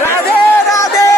राधे राधे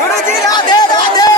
गुरुजी, राधे राधे,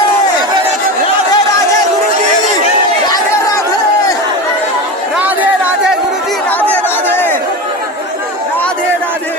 राधे राधे गुरुजी, राधे राधे, राधे राधे गुरुजी, राधे राधे, राधे राधे,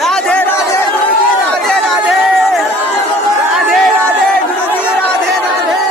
राधे राधे गुरुजी, राधे राधे, राधे राधे गुरुजी, राधे राधे.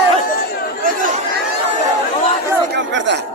काम करता है